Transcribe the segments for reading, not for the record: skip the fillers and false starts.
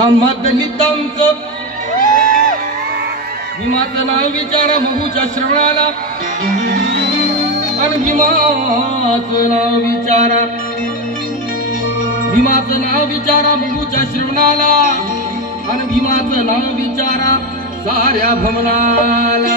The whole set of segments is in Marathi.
आम्हा दलितांचं भीमाचं नाव विचारा मगूच्या श्रवणाला आणि भीमाचं नाव विचारा भीमाचं नाव विचारा मगूच्या श्रवणाला आणि भीमाचं नाव विचारा साऱ्या भवनाला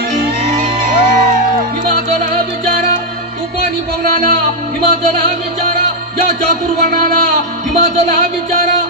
भीमाचं नाव विचारा तुपानी पवनाला भीमाचं नाव विचारा या चातुर्वर्णाला भीमाचं नाव विचारा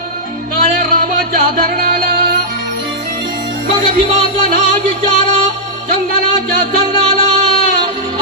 काळ्या रामाच्या धरणाला मग भीमाचं नाव विचारा चंदनाच्या चरणाला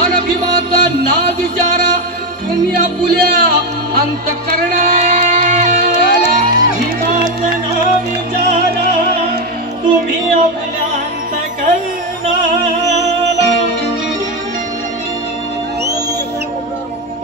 आणि भीमाचं नाव विचारा तुम्ही आपुल्या अंतःकरणाला भीमाचं नाव विचारा तुम्ही आपल्या अंतःकरणाला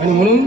आणि म्हणून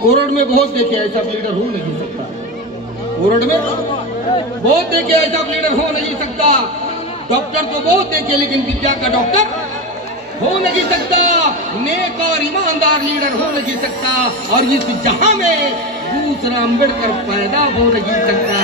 कोरड में बहुत देखे ऐसा लीडर हो नहीं सकता कोरड में बहुत देखे ऐसा लीडर हो नहीं सकता डॉक्टर तो बहुत देखे लेकिन विद्या का डॉक्टर हो नहीं सकता नेक और ईमानदार लीडर हो नहीं सकता और इस जहां में दूसरा अम्बेडकर पैदा हो नहीं सकता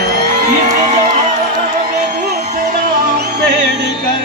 इस जहां में दूसरा अम्बेडकर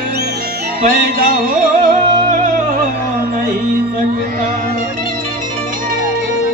पैदा हो नहीं सकता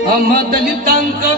आम्हा दलितांचं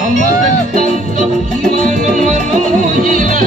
आम्हा दलितांचं भीमान मन मोहिला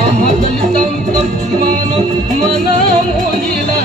आम्हा दलितांचं भीमान मन मोहिला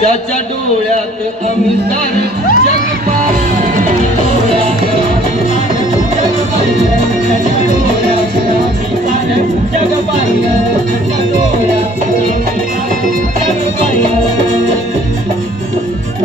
त्याच्या डोळ्यात आम्ही सारे जग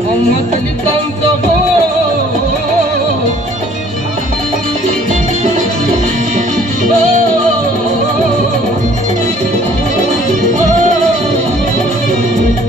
आम्हा दलितांचं हो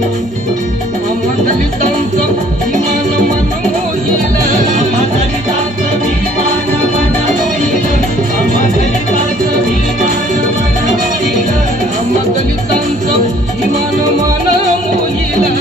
आम्हा दलितांचं भीमान मन मोहिला आम्हा दलितांचं भीमान मन मोहिला आम्हा दलितांचं भीमान मन मोहिला आम्हा दलितांचं भीमान मन मोहिला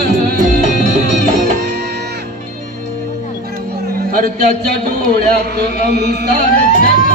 अरे त्याच्या डोळ्यात आम्ही सारे जग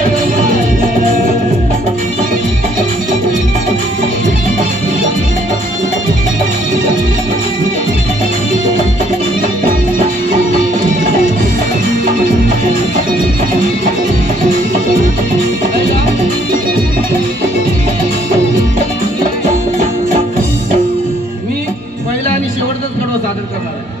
सादर करणार आहे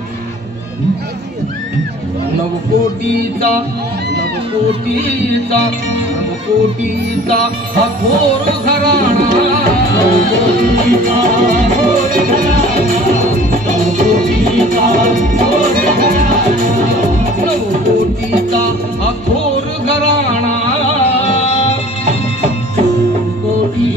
नवकोटीचा अघोर घराणा नवकोटीचा अघोर घराणा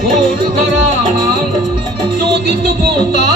घोर घराणा शोधित होता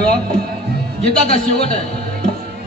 धन्यवाद. गीताचा शेवट आहे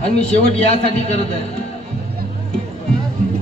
आणि मी शेवट यासाठी करत आहे.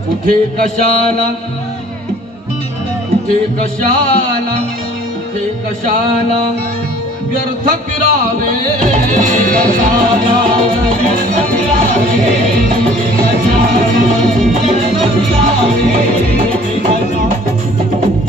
कुठे कशाला कुठे कशाला कुठे कशाला व्यर्थ फिरावे, कशाला व्यर्थ फिरावे,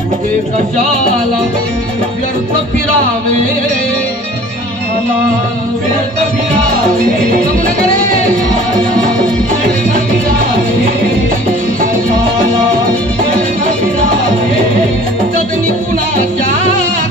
कुठे कशाला व्यर्थ फिरावे, व्यर्थ फिरावे, सदनी कुणाच्या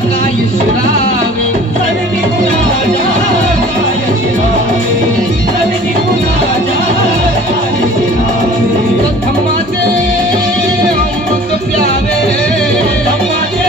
काय शिरावे, सदनी कुणाच्या काय शिरावे, सदनी कुणाच्या काय शिरावे, धम्माचे अमृत प्यावे, धम्माचे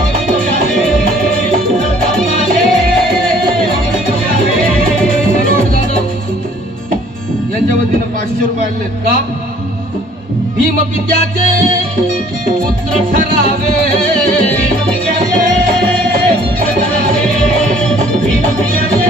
अमृत प्यावे, धम्माचे अमृत प्यावे. सरोज जाधव यांच्या वतीनं 500 रुपये आणले का? भीमपित्याचे पुत्र ठरावे, भीमपित्याचे पुत्र ठरावे, भीमपित्याचे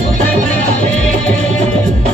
पुत्र ठरावे.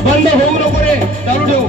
बंद होऊ नको रे, चालू ठेव.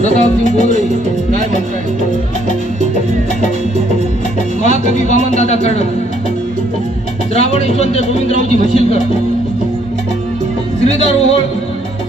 प्रतापसिंग बोगरे काय म्हणताय? महाकवी वामनदादा कर्णम, श्रावण यशवंत गोविंदरावजी म्हशीलकर, श्रीधर ओहोळ,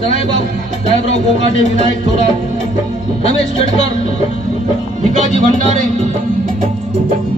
साहेबराव गोकाटे, विनायक थोरात, रमेश खेडकर, भिकाजी भंडारे,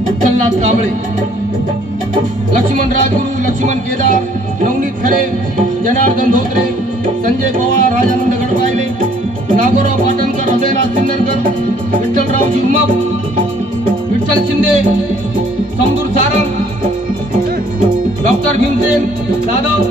विठ्ठलनाथ कांबळे, लक्ष्मण राजगुरू, लक्ष्मण केदार, नवनीत खरे, जनार्दन धोत्रे, संजय पवार, राजानंद गडपायले, नागोराव पाटणकर, हृदयनाथ सिन्नरकर, विठ्ठलरावजी उमाप, विठ्ठल शिंदे, समदूर सारंग, डॉक्टर भीमसेन जाधव,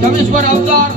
जमेश्वर अवतार,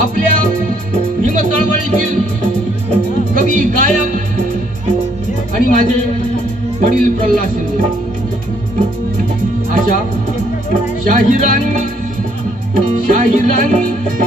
आपल्या भीम चळवळीतील कवी, गायक आणि माझे वडील प्रल्हाद शिंदे अशा शाहिरांनी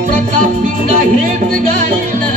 प्रताप सिंग हेच गायलं,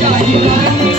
शाहिरांनी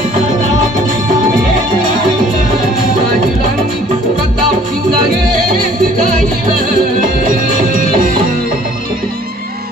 प्रताप सिंग हेच गायलं.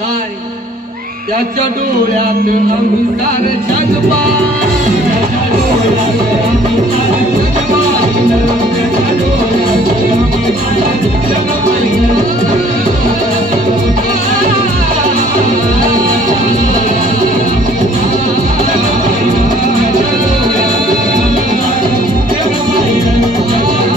काय त्याच्या डोळ्यात आम्ही सार